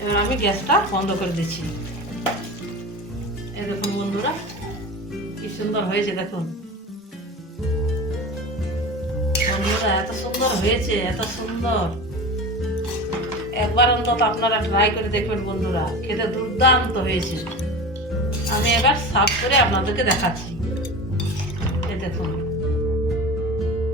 এবার আমি গ্যাসটা বন্ধ করে দিচ্ছি। এই দেখুন বন্ধুরা কি সুন্দর হয়েছে, দেখুন বন্ধুরা এত সুন্দর হয়েছে, এত সুন্দর। একবার অন্তত আপনারা ট্রাই করে দেখবেন বন্ধুরা, খেতে দুর্দান্ত হয়েছে। আমি এবার সার্ভ করে আপনাদেরকে দেখাচ্ছি। এই দেখুন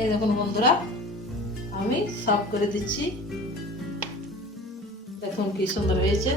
এই দেখুন বন্ধুরা আমি সার্ভ করে দিচ্ছি। দেখুন কি সুন্দর হয়েছে।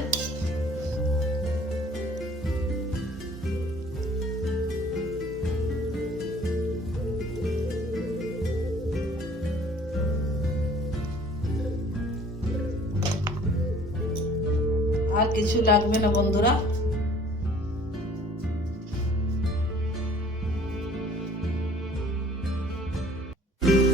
আর কিছু লাগবে না বন্ধুরা।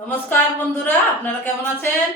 নমস্কার বন্ধুরা, আপনারা কেমন আছেন?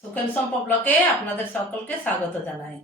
সুখেন সম্পর্ক ব্লকে আপনাদের সকলকে স্বাগত জানাই।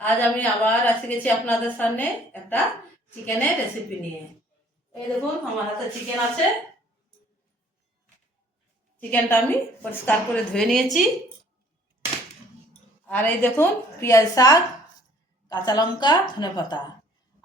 আজ আমি আবার এসে গেছি আপনাদের সামনে একটা চিকেনের রেসিপি নিয়ে। এই দেখুন আমার হাতে চিকেন আছে। চিকেনটা আমি পরিষ্কার করে ধুয়ে নিয়েছি। আর এই দেখুন পেঁয়াজ, শাক, কাঁচা লঙ্কা, ধনেপাতা।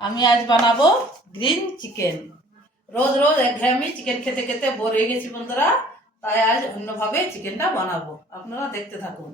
আমি আজ বানাবো গ্রিন চিকেন। রোজ রোজ একঘেয়েমি চিকেন খেতে খেতে বোর হয়ে গেছি বন্ধুরা, তাই আজ অন্যভাবে চিকেনটা বানাবো। আপনারা দেখতে থাকুন।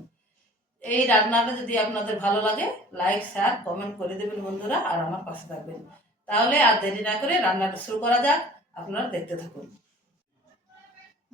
এই রান্নাটা যদি আপনাদের ভালো লাগে লাইক, শেয়ার, কমেন্ট করে দেবেন বন্ধুরা, আর আমার পাশে থাকবেন। তাহলে আর দেরি না করে রান্নাটা শুরু করা যাক। আপনারা দেখতে থাকুন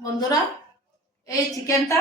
বন্ধুরা। এই চিকেনটা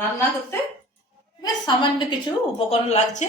রান্না করতে বেশ সামান্য কিছু উপকরণ লাগছে,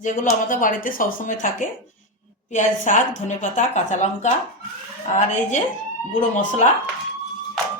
যেগুলো আমাদের বাড়িতে সবসময় থাকে। পেঁয়াজ, শাক, ধনেপাতা, কাঁচা লঙ্কা, আর এই যে গুঁড়ো মশলা,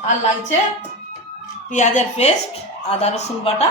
আর লাগছে পেঁয়াজের পেস্ট, আদা রসুন বাটা,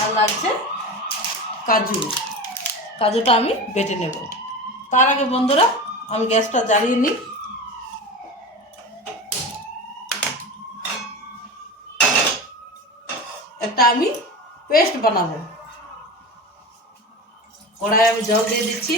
আর লাগছে কাজু। কাজুটা আমি বেটে নেব। তার আগে বন্ধুরা আমি গ্যাসটা জ্বালিয়ে নিই। একটা আমি পেস্ট বানাবো। কড়াইয়ে আমি জল দিয়ে দিচ্ছি।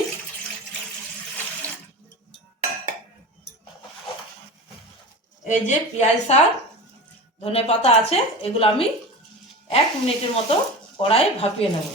এই যে পেঁয়াজ, শাক, ধনেপাতা আছে, এগুলো আমি 1 মিনিটের মতো কড়াইয়ে ভাপিয়ে নেব।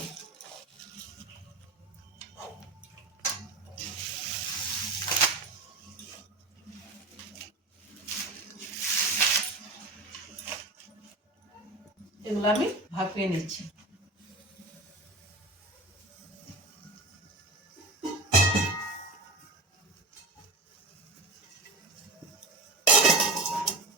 এগুলো আমি ভাপিয়ে নিচ্ছি।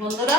বন্ধুরা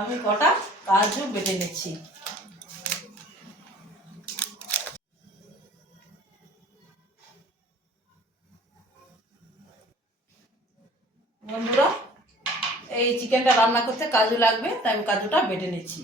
আমি কটা কাজু বেটে নিচ্ছি। বন্ধুরা এই চিকেনটা রান্না করতে কাজু লাগবে, তাই আমি কাজুটা বেটে নিচ্ছি।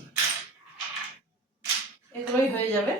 এগুলোই হয়ে যাবে।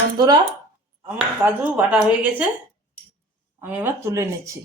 বন্ধুরা আমার কাজু বাটা হয়ে গেছে, আমি এবার তুলে নিচ্ছি।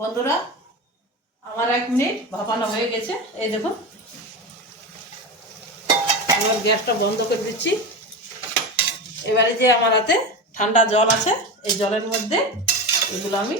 বন্ধুরা আমার 1 মিনিট ভাপানো হয়ে গেছে। এই দেখুন এবার গ্যাসটা বন্ধ করে দিচ্ছি। এবারে যে আমার হাতে ঠান্ডা জল আছে, এই জলের মধ্যে এগুলো আমি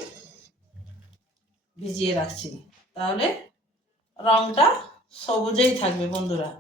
ভিজিয়ে রাখছি, তাহলে রংটা সবুজেই থাকবে বন্ধুরা।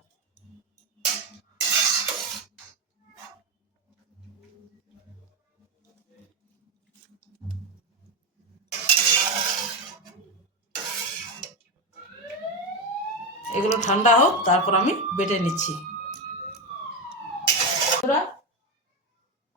এগুলো ঠান্ডা হোক, তারপর আমি বেটে নিচ্ছি।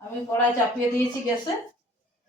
আমি কড়াই চাপিয়ে দিয়েছি গ্যাসে।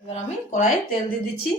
এবার আমি কড়াইয়ে তেল দিয়ে দিচ্ছি।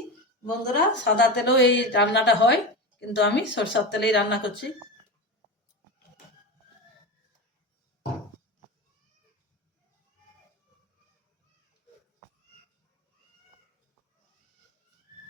বন্ধুরা, সাদা তেলেও এই রান্নাটা হয়, কিন্তু আমি সরষের তেলেই রান্না করছি।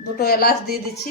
দুটো এলাচ দিয়ে দিচ্ছি।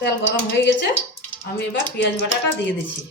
তেল গরম হয়ে গেছে, আমি এবার পেঁয়াজ বাটাটা দিয়ে দিচ্ছি।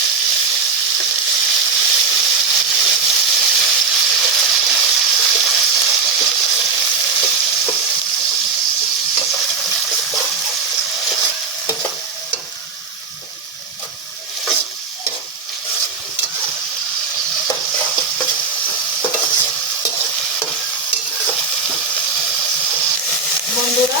বন্ধুরা,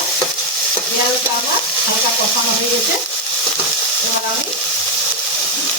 পেঁয়াজটা আমার হালকা কষানো হয়ে গেছে। এবার আমি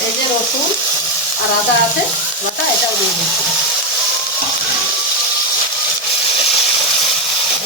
এই যে রসুন আর আদা আছে বাটা, এটাও দিয়ে দিচ্ছি।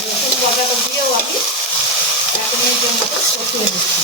রসুন বাটাটা দিয়েও আমি 1 মিনিটের মতো কষিয়ে দিচ্ছি।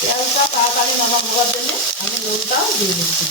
পেঁয়াজটা তাড়াতাড়ি নরম হওয়ার জন্য আমি নুনটাও দিয়ে দিচ্ছি।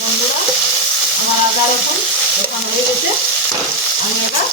বন্ধুরা, আমার আদা রসুন এখন হয়ে গেছে। আমি এবার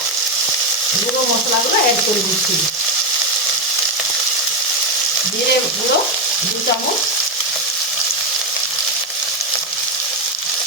গুঁড়ো মশলাগুলো অ্যাড করে দিচ্ছি। জিরে গুঁড়ো 2 চামচ,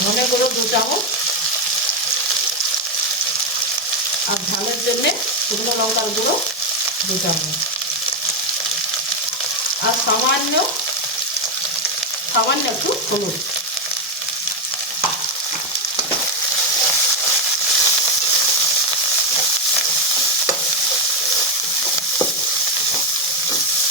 ধনে গুঁড়ো 2 চামচ, আর ঝালের জন্য শুকনো লঙ্কার গুঁড়ো 2 চামচ, আর সামান্য একটু হলুদ।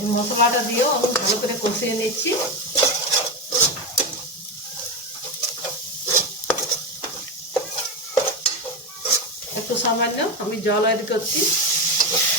এই মশলাটা দিয়েও আমি ভালো করে কষিয়ে নিচ্ছি। একটু সামান্য আমি জল অ্যাড করছি,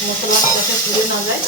মশলাটা যাতে পুড়ে না যায়।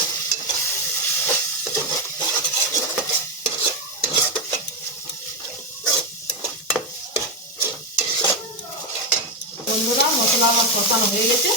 বন্ধুরা, মশলা আমার কষানো হয়ে গেছে,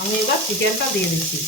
আমি এবার চিকেনটা দিয়ে দিচ্ছি।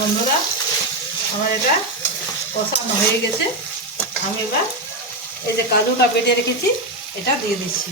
বন্ধুরা, আমার এটা কষানো হয়ে গেছে। আমি এবার এই যে কাজুটা বেটে রেখেছি এটা দিয়ে দিচ্ছি।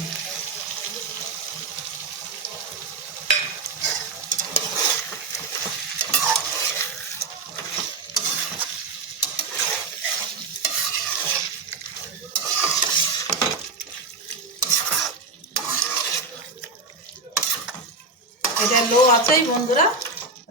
এটা লো আছেই বন্ধুরা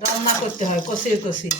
রান্না করতে হয়, কষিয়ে কষিয়ে।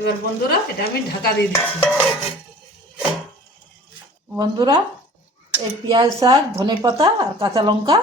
এবার বন্ধুরা এটা আমি ঢাকা দিয়ে দিচ্ছি। বন্ধুরা, এই পেঁয়াজ শাক, ধনেপাতা আর কাঁচা লঙ্কা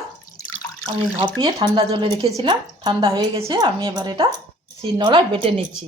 আমি ভাপিয়ে ঠান্ডা জলে রেখেছিলাম, ঠান্ডা হয়ে গেছে। আমি এবার এটা শিলনোড়ায় বেটে নিচ্ছি।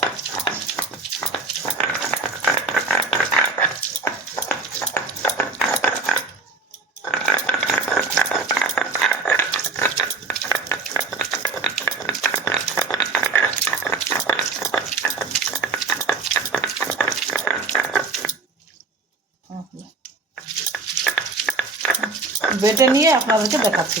বেটে নিয়ে আপনাদেরকে দেখাচ্ছি।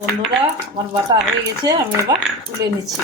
বন্ধুরা, আমার বাটা হয়ে গেছে, আমি এবার তুলে নিচ্ছি।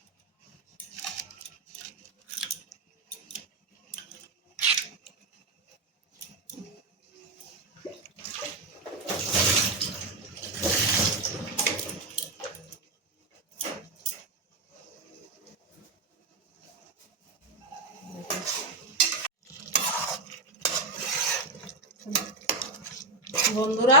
বন্ধুরা,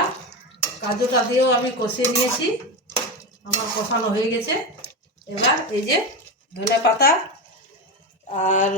কাজুটা দিয়েও আমি কষিয়ে নিয়েছি, আমার কষানো হয়ে গেছে। এবার এই যে ধনেপাতা আর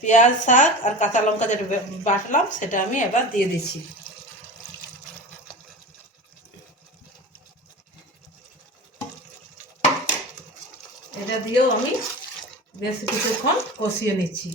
পেঁয়াজ, শাক আর কাঁচা লঙ্কা যেটা বাটলাম সেটা আমি এবার দিয়ে দিচ্ছি। এটা দিয়েও আমি বেশ কিছুক্ষণ কষিয়ে নিচ্ছি।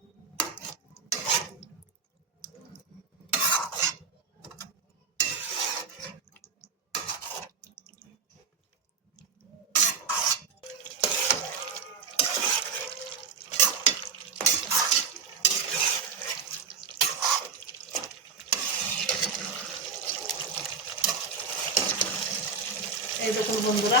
এই দেখুন বন্ধুরা,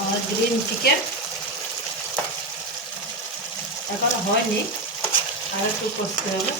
আমার গ্রিন চিকেন এখনো হয়নি, আর একটু কষতে হবে।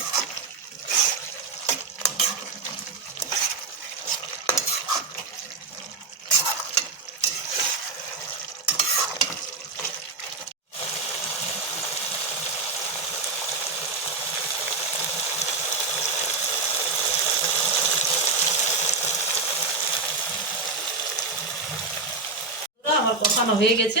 আমার কষানো হয়ে গেছে,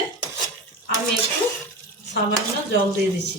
আমি একটু সামান্য জল দিয়ে দিচ্ছি।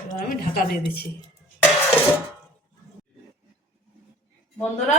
এবার আমি ঢাকা দিয়ে দিচ্ছি। বন্ধুরা,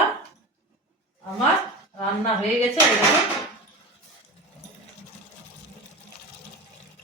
আমার রান্না হয়ে গেছে।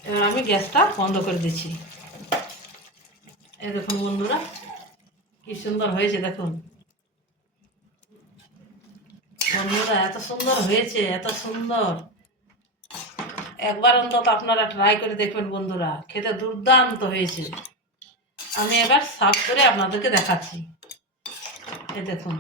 এবার আমি গ্যাসটা বন্ধ করে দিচ্ছি। এই দেখুন বন্ধুরা, কি সুন্দর হয়েছে দেখুন। বন্ধুরা, এত সুন্দর হয়েছে, এত সুন্দর। একবার অন্তত আপনারা ট্রাই করে দেখবেন বন্ধুরা, খেতে দুর্দান্ত হয়েছে। আমি এবার সার্ভ করে আপনাদেরকে দেখাচ্ছি। এই দেখুন,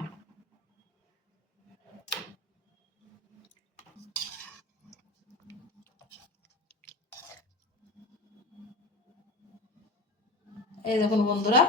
এই দেখুন বন্ধুরা,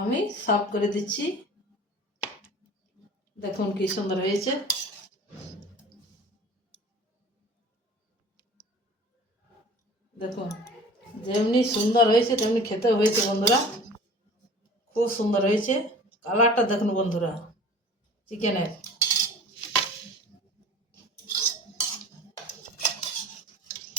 আমি সার্ভ করে দিচ্ছি। দেখুন কি সুন্দর হয়েছে। দেখুন, যেমনি সুন্দর হয়েছে তেমনি খেতেও হয়েছে বন্ধুরা, খুব সুন্দর হয়েছে। কালারটা দেখুন বন্ধুরা চিকেনের।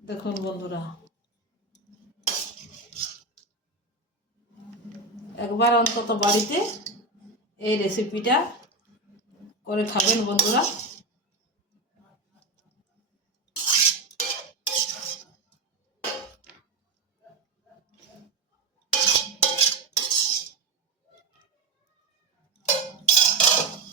দেখুন বন্ধুরা, একবার অন্তত বাড়িতে এই রেসিপিটা করে খাবেন বন্ধুরা।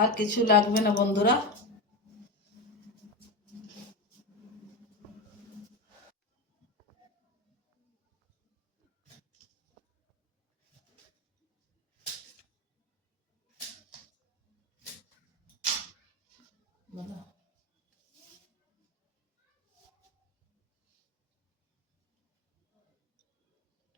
আর কিছু লাগবে না বন্ধুরা।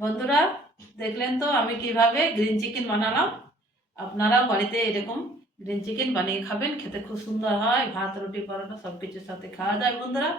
বন্ধুরা, দেখলেন তো আমি কিভাবে গ্রিন চিকেন বানালাম। আপনারা বাড়িতে এরকম গ্রিন চিকেন বানিয়ে খাবেন, খেতে খুব সুন্দর হয়। ভাত, রুটি, পরোটা সব কিছুর সাথে খাওয়া যায় বন্ধুরা,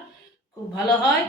খুব ভালো হয়।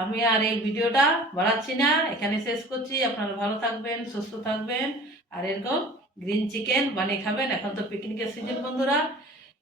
আমি আর এই ভিডিওটা বাড়াচ্ছি না, এখানে শেষ করছি। আপনারা ভালো থাকবেন, সুস্থ থাকবেন, আর এরকম গ্রিন চিকেন বানিয়ে খাবেন। এখন তো পিকনিকের সিজন বন্ধুরা,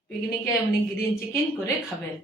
পিকনিকে এমনি গ্রিন চিকেন করে খাবেন।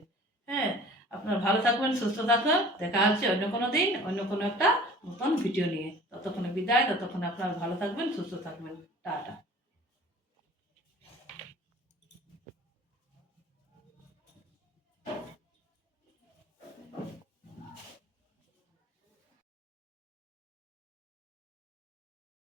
হ্যাঁ, আপনারা ভালো থাকবেন, সুস্থ থাকুন। দেখা হচ্ছে অন্য কোনো দিন, অন্য কোনো একটা নতুন ভিডিও নিয়ে। ততক্ষণে বিদায়, ততক্ষণে আপনারা ভালো থাকবেন, সুস্থ থাকবেন।